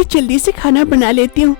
अरे जल्दी से खाना बना लेती हूँ,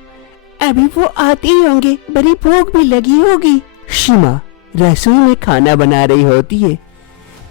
अभी वो आते ही होंगे, बड़ी भूख भी लगी होगी। सीमा रसोई में खाना बना रही होती है,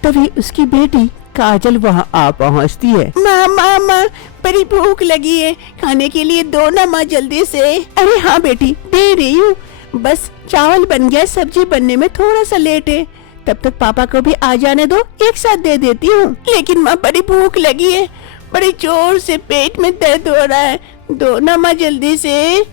तभी उसकी बेटी काजल वहाँ आ पहुँचती है। माँ माँ माँ, बड़ी भूख लगी है, खाने के लिए दो ना माँ जल्दी से। अरे हाँ बेटी, दे रही हूँ, बस चावल बन गया, सब्जी बनने में थोड़ा सा लेट है, तब तक पापा को भी आ जाने दो, एक साथ दे देती हूँ। लेकिन माँ बड़ी भूख लगी है, बड़ी जोर से पेट में दर्द हो रहा है, दो ना माँ जल्दी से।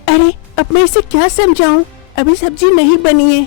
अरे अब मैं इसे क्या समझाऊं, अभी सब्जी नहीं बनी है,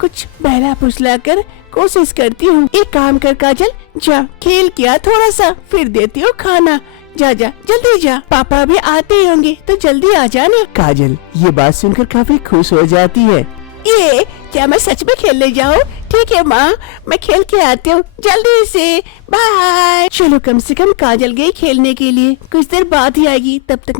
कुछ बहला फुसला कर कोशिश करती हूँ। एक काम कर काजल, जा खेल किया थोड़ा सा, फिर देती हूँ खाना, जा जा जल्दी जा, पापा भी आते ही होंगे तो जल्दी आ जाना। काजल ये बात सुनकर काफी खुश हो जाती है। ये क्या मैं सच में खेलने जाऊँ? ठीक है माँ, मैं खेल के आती हूँ, जल्दी से, बाय। चलो कम से कम काजल गई खेलने के लिए, कुछ देर बाद ही आएगी, तब तक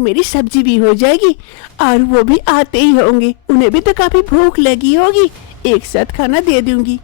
मेरी सब्जी भी हो जाएगी और वो भी आते ही होंगे, उन्हें भी तो काफी भूख लगी होगी, एक साथ खाना दे दूंगी।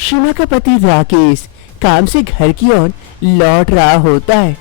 सीमा का पति राकेश काम से घर की ओर लौट रहा होता है।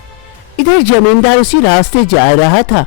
इधर जमींदार उसी रास्ते जा रहा था।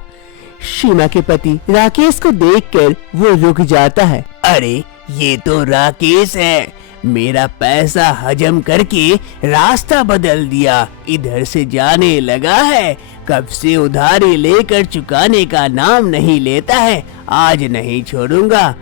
सीमा के पति राकेश को देखकर वो रुक जाता है। अरे ये तो राकेश है, मेरा पैसा हजम करके रास्ता बदल दिया, इधर से जाने लगा है, कब से उधारी लेकर चुकाने का नाम नहीं लेता है, आज नहीं छोड़ूंगा।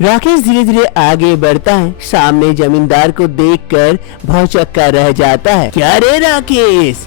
राकेश धीरे धीरे आगे बढ़ता है, सामने जमींदार को देखकर भौचक्का रह जाता है। क्या रे राकेश,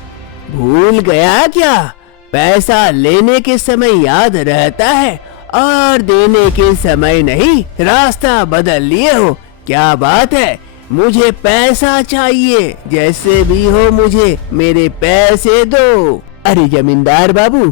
भूल गया क्या? पैसा लेने के समय याद रहता है और देने के समय नहीं, रास्ता बदल लिए हो, क्या बात है? मुझे पैसा चाहिए, जैसे भी हो मुझे मेरे पैसे दो। अरे जमींदार बाबू,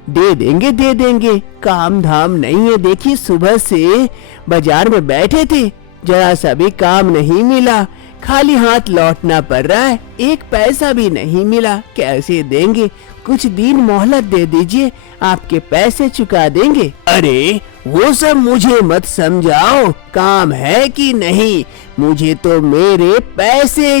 दे देंगे, काम धाम नहीं है, देखिए सुबह से बाजार में बैठे थे, जरा सा भी काम नहीं मिला, खाली हाथ लौटना पड़ रहा है, एक पैसा भी नहीं मिला, कैसे देंगे? कुछ दिन मोहलत दे दीजिए, आपके पैसे चुका देंगे। अरे वो सब मुझे मत समझाओ, काम है कि नहीं, मुझे तो मेरे पैसे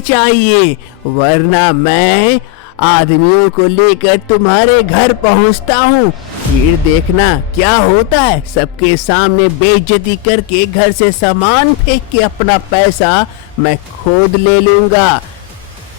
चाहिए, वरना मैं आदमियों को लेकर तुम्हारे घर पहुंचता हूँ, फिर देखना क्या होता है। सबके सामने बेइज्जती करके घर से सामान फेंक के अपना पैसा मैं खुद ले लूंगा।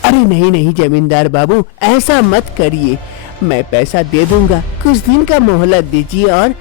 अरे नहीं जमींदार बाबू, ऐसा मत करिए, मैं पैसा दे दूंगा, कुछ दिन का मोहलत दीजिए। और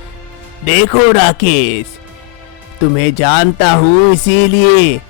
देखो राकेश, तुम्हें जानता हूँ, इसीलिए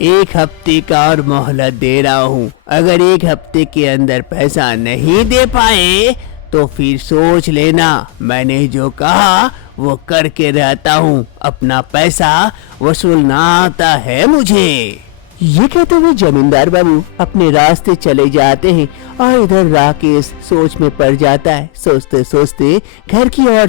एक हफ्ते का और मोहलत दे रहा हूँ, अगर एक हफ्ते के अंदर पैसा नहीं दे पाए तो फिर सोच लेना, मैंने जो कहा वो करके रहता हूँ, अपना पैसा वसूलना आता है मुझे। ये कहते हुए जमींदार बाबू अपने रास्ते चले जाते हैं और इधर राकेश सोच में पड़ जाता है। सोचते सोचते घर की ओर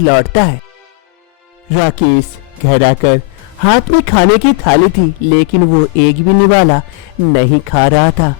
लौटता है। राकेश घर आकर हाथ में खाने की थाली थी, लेकिन वो एक भी निवाला नहीं खा रहा था।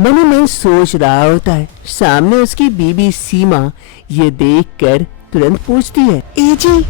मन ही मन सोच रहा होता है। सामने उसकी बीबी सीमा ये देखकर तुरंत पूछती है, ए जी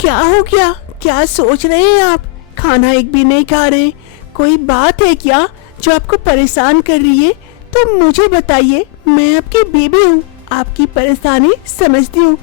क्या हो गया, क्या सोच रहे हैं आप, खाना एक भी नहीं खा रहे, कोई बात है क्या जो आपको परेशान कर रही है? तो मुझे बताइए, मैं आपकी बीबी हूँ, आपकी परेशानी समझती हूँ,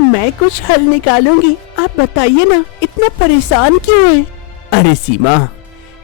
मैं कुछ हल निकालूंगी, आप बताइए ना, इतना परेशान क्यों है? अरे सीमा,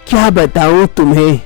क्या बताऊं तुम्हें,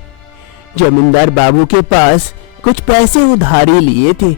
जमींदार बाबू के पास कुछ पैसे उधारी लिए थे,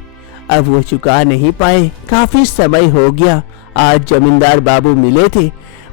अब वो चुका नहीं पाए, काफी समय हो गया। आज जमींदार बाबू मिले थे,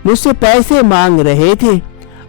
मुझसे पैसे मांग रहे थे,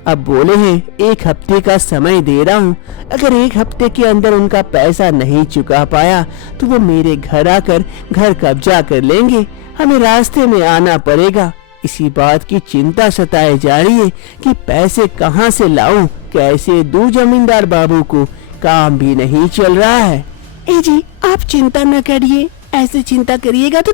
अब बोले हैं एक हफ्ते का समय दे रहा हूँ, अगर एक हफ्ते के अंदर उनका पैसा नहीं चुका पाया तो वो मेरे घर आकर घर कब्जा कर लेंगे, हमें रास्ते में आना पड़ेगा। इसी बात की चिंता सताए जा रही है कि पैसे कहाँ से लाऊं, कैसे दूं जमींदार बाबू को, काम भी नहीं चल रहा है। ए जी आप चिंता न करिए, ऐसे चिंता करिएगा तो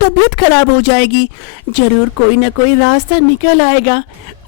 तबीयत खराब हो जाएगी, जरूर कोई न कोई रास्ता निकल आएगा,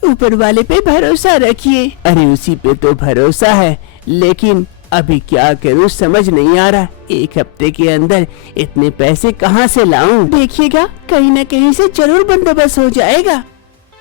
ऊपर वाले पे भरोसा रखिए। अरे उसी पे तो भरोसा है, लेकिन अभी क्या करूं समझ नहीं आ रहा, एक हफ्ते के अंदर इतने पैसे कहां से लाऊं? देखिएगा कहीं न कहीं से जरूर बंदोबस्त हो जाएगा।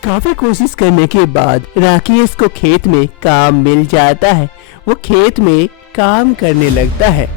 काफी कोशिश करने के बाद राकेश को खेत में काम मिल जाता है, वो खेत में काम करने लगता है।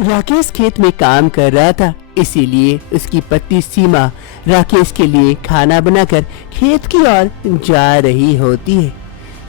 राकेश खेत में काम कर रहा था, इसीलिए उसकी पत्नी सीमा राकेश के लिए खाना बनाकर खेत की ओर जा रही होती है।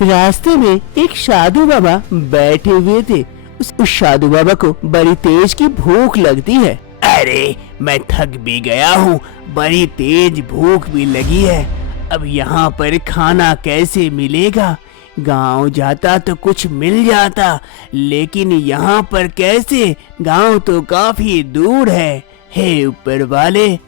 रास्ते में एक साधु बाबा बैठे हुए थे। उस साधु बाबा को बड़ी तेज की भूख लगती है। अरे मैं थक भी गया हूँ, बड़ी तेज भूख भी लगी है। अब यहाँ पर खाना कैसे मिलेगा? गांव जाता तो कुछ मिल जाता, लेकिन यहाँ पर कैसे? गांव तो काफी दूर है। हे ऊपर वाले,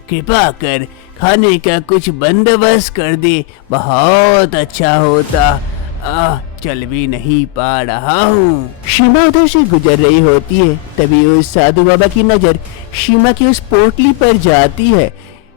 कृपा कर खाने का कुछ बंदोबस्त कर दे, बहुत अच्छा होता। चल भी नहीं पा रहा हूँ। सीमा उधर से गुजर रही होती है। तभी उस साधु बाबा की नजर सीमा की उस पोटली पर जाती है।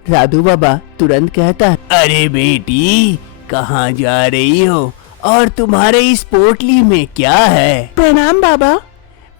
साधु बाबा तुरंत कहता है, अरे बेटी, कहाँ जा रही हो और तुम्हारे इस पोटली में क्या है? प्रणाम बाबा,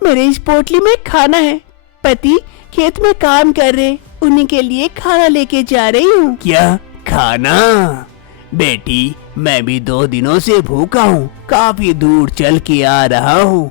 मेरे इस पोटली में खाना है। पति खेत में काम कर रहे, उन्हीं के लिए खाना लेके जा रही हूँ। क्या खाना? बेटी, मैं भी 2 दिनों से भूखा हूँ, काफी दूर चल के आ रहा हूँ।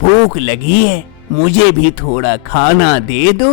भूख लगी है, मुझे भी थोड़ा खाना दे दो।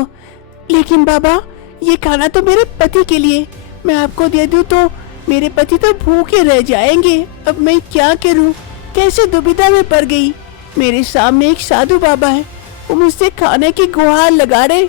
लेकिन बाबा, ये खाना तो मेरे पति के लिए, मैं आपको दे दूं तो मेरे पति तो भूखे रह जाएंगे। अब मैं क्या करूं? कैसे दुविधा में पड़ गई। मेरे सामने एक साधु बाबा है, वो मुझसे खाने की गुहार लगा रहे,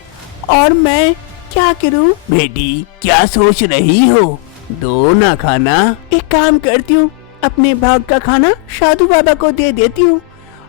और मैं क्या करूं? बेटी, क्या सोच रही हो? दो ना खाना। एक काम करती हूँ, अपने भाग का खाना साधु बाबा को दे देती हूँ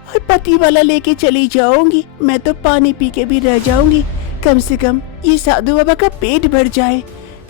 और पति वाला लेके चली जाऊंगी। मैं तो पानी पी के भी रह जाऊंगी, कम से कम ये साधु बाबा का पेट भर जाए।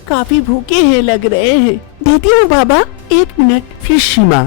काफी भूखे हैं लग रहे हैं। देती हूँ बाबा, 1 मिनट। फिर सीमा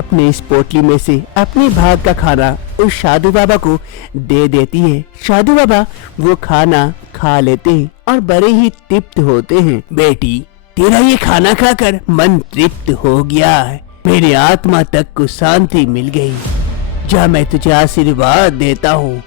अपने इस पोटली में से अपने भाग का खाना उस साधु बाबा को दे देती है। साधु बाबा वो खाना खा लेते हैं और बड़े ही तृप्त होते हैं। बेटी, तेरा ये खाना खाकर मन तृप्त हो गया है, मेरी आत्मा तक को शांति मिल गई। जा, मैं तुझे आशीर्वाद देता हूँ,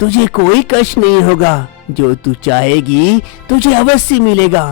तुझे कोई कष्ट नहीं होगा। जो तू चाहेगी तुझे अवश्य मिलेगा,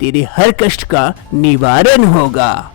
तेरे हर कष्ट का निवारण होगा।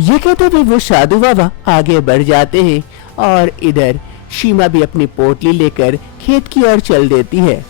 ये कहते हुए वो साधु बाबा आगे बढ़ जाते हैं और इधर सीमा भी अपनी पोटली लेकर खेत की ओर चल देती है।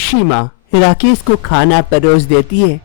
सीमा राकेश को खाना परोस देती है।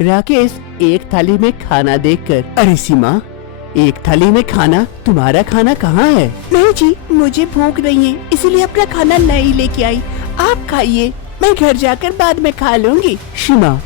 राकेश एक थाली में खाना देखकर, अरे सीमा, एक थाली में खाना? तुम्हारा खाना कहाँ है? नहीं जी, मुझे भूख नहीं है, इसीलिए अपना खाना नहीं लेके आई। आप खाइए, मैं घर जाकर बाद में खा लूंगी। सीमा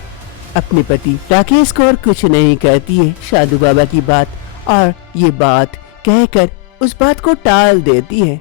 अपने पति राकेश को और कुछ नहीं कहती है साधु बाबा की बात, और ये बात कहकर उस बात को टाल देती है।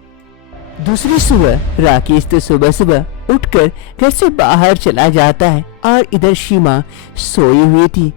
दूसरी सुबह राकेश तो सुबह सुबह उठकर घर से बाहर चला जाता है और इधर सीमा सोई हुई थी।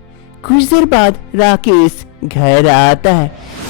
कुछ देर बाद राकेश घर आता है,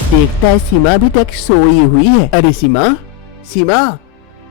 देखता है सीमा अभी तक सोई हुई है। अरे सीमा, सीमा,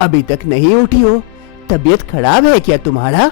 अभी तक नहीं उठी हो? तबीयत खराब है क्या तुम्हारा?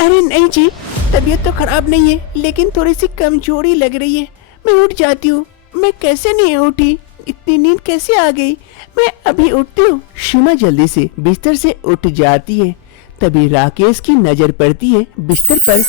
अरे नहीं जी, तबीयत तो खराब नहीं है, लेकिन थोड़ी सी कमजोरी लग रही है। मैं उठ जाती हूँ। मैं कैसे नहीं उठी? इतनी नींद कैसे आ गई? मैं अभी उठती हूँ। सीमा जल्दी से बिस्तर से उठ जाती है। तभी राकेश की नजर पड़ती है बिस्तर पर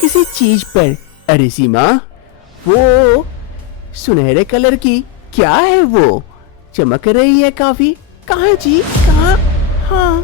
किसी चीज पर। अरे सीमा, वो सुनहरे कलर की क्या है? वो चमक रही है काफी। कहाँ जी, कहाँ? हाँ,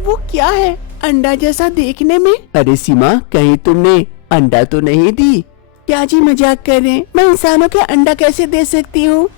वो क्या है? अंडा जैसा देखने में। अरे सीमा, कहीं तुमने अंडा तो नहीं दी? क्या जी मजाक कर रहे हैं? मैं इंसानों के अंडा कैसे दे सकती हूँ?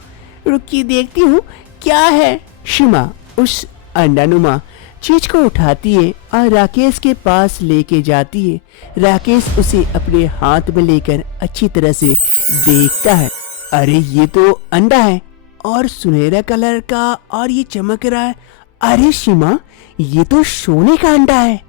रुकिए, देखती हूँ क्या है। सीमा उस अंडानुमा चीज को उठाती है और राकेश के पास लेके जाती है। राकेश उसे अपने हाथ में लेकर अच्छी तरह से देखता है। अरे ये तो अंडा है और सुनहरा कलर का, और ये चमक रहा है। अरे सीमा, ये तो सोने का अंडा है।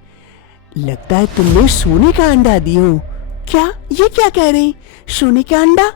लगता है तुमने सोने का अंडा दी हो। क्या? ये क्या कह रहे हैं? सोने का अंडा?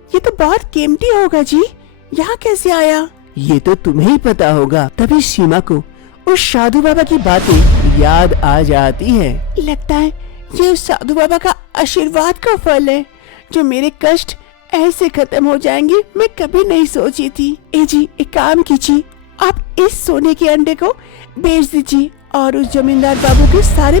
ये तो बहुत कीमती होगा जी, यहाँ कैसे आया? ये तो तुम्हें ही पता होगा। तभी सीमा को उस साधु बाबा की बातें याद आ जाती है। लगता है ये उस साधु बाबा का आशीर्वाद का फल है, जो मेरे कष्ट ऐसे खत्म हो जाएंगे मैं कभी नहीं सोची थी। ए जी, एक काम कीजिए, आप इस सोने के अंडे को बेच दीजिए और उस जमींदार बाबू के सारे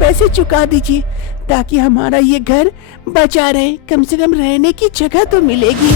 पैसे चुका दीजिए, ताकि हमारा ये घर बचा रहे। कम से कम रहने की जगह तो मिलेगी।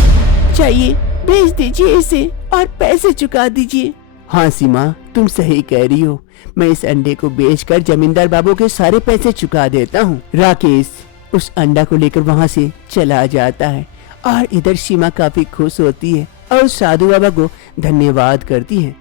चाहिए, बेच दीजिए इसे और पैसे चुका दीजिए। हाँ सीमा, तुम सही कह रही हो। मैं इस अंडे को बेचकर जमींदार बाबू के सारे पैसे चुका देता हूँ। राकेश उस अंडा को लेकर वहाँ से चला जाता है और इधर सीमा काफी खुश होती है और साधु बाबा को धन्यवाद करती है।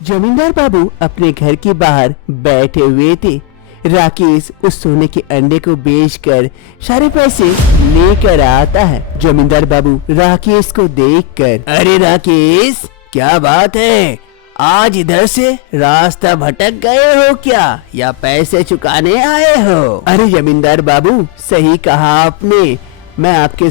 जमींदार बाबू अपने घर के बाहर बैठे हुए थे। राकेश उस सोने के अंडे को बेचकर सारे पैसे लेकर आता है। जमींदार बाबू राकेश को देखकर, अरे राकेश, क्या बात है, आज इधर से रास्ता भटक गए हो क्या, या पैसे चुकाने आए हो? अरे जमींदार बाबू, सही कहा आपने, मैं आपके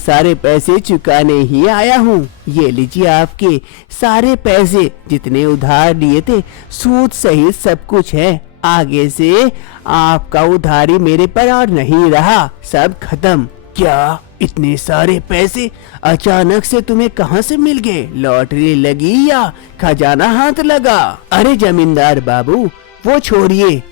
सारे पैसे चुकाने ही आया हूँ। ये लीजिए आपके सारे पैसे, जितने उधार लिए थे, सूद सहित सब कुछ है। आगे से आपका उधारी मेरे पर और नहीं रहा, सब खत्म। क्या इतने सारे पैसे अचानक से तुम्हें कहाँ से मिल गए? लॉटरी लगी या खजाना हाथ लगा? अरे जमींदार बाबू, वो छोड़िए,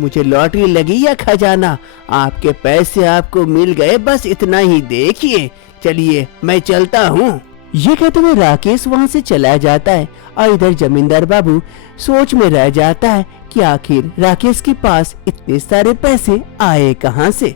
मुझे लॉटरी लगी या खजाना, आपके पैसे आपको मिल गए, बस इतना ही देखिए। चलिए मैं चलता हूँ। ये कहते हुए राकेश वहाँ से चला जाता है और इधर जमींदार बाबू सोच में रह जाता है कि आखिर राकेश के पास इतने सारे पैसे आए कहाँ से।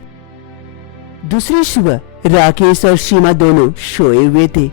दूसरी सुबह राकेश और सीमा दोनों सोए हुए थे।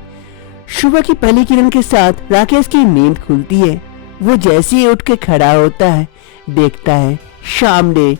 सुबह की पहली किरण के साथ राकेश की नींद खुलती है। वो जैसे ही उठ के खड़ा होता है, देखता है सामने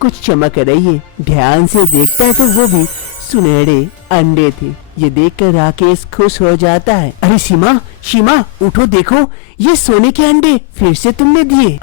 कुछ चमक रही है। ध्यान से देखता है तो वो भी सुनहरे अंडे थे। ये देखकर राकेश खुश हो जाता है। अरे सीमा, सीमा उठो, देखो ये सोने के अंडे फिर से तुमने दिए।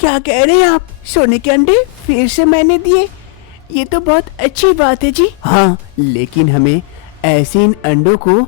क्या कह रहे हैं आप? सोने के अंडे फिर से मैंने दिए? ये तो बहुत अच्छी बात है जी। हाँ, लेकिन हमें ऐसे इन अंडों को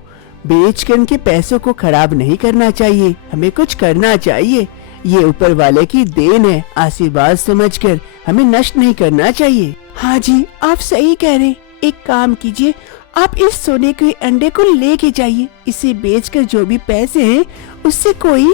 बेचकर इनके पैसों को खराब नहीं करना चाहिए। हमें कुछ करना चाहिए। ये ऊपर वाले की देन है, आशीर्वाद समझकर हमें नष्ट नहीं करना चाहिए। हाँ जी, आप सही कह रहे हैं। एक काम कीजिए, आप इस सोने के अंडे को लेके जाइए। इसे बेचकर जो भी पैसे हैं उससे कोई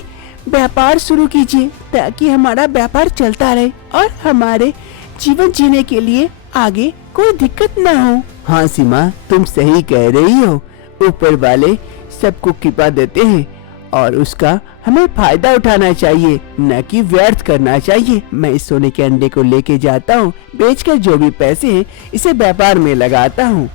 व्यापार शुरू कीजिए, ताकि हमारा व्यापार चलता रहे और हमारे जीवन जीने के लिए आगे कोई दिक्कत ना हो। हाँ सीमा, तुम सही कह रही हो। ऊपर वाले सबको कृपा देते हैं और उसका हमें फायदा उठाना चाहिए, न कि व्यर्थ करना चाहिए। मैं इस सोने के अंडे को लेके जाता हूँ, बेचकर जो भी पैसे हैं इसे व्यापार में लगाता हूँ।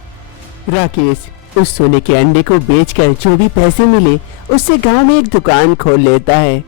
राकेश उस सोने के अंडे को बेचकर जो भी पैसे मिले उससे गांव में एक दुकान खोल लेता है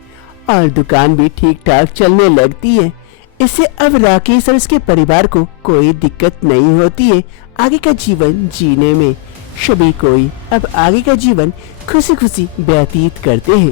और दुकान भी ठीक ठाक चलने लगती है। इससे अब राकेश और उसके परिवार को कोई दिक्कत नहीं होती है आगे का जीवन जीने में। सभी कोई अब आगे का जीवन खुशी खुशी व्यतीत करते हैं।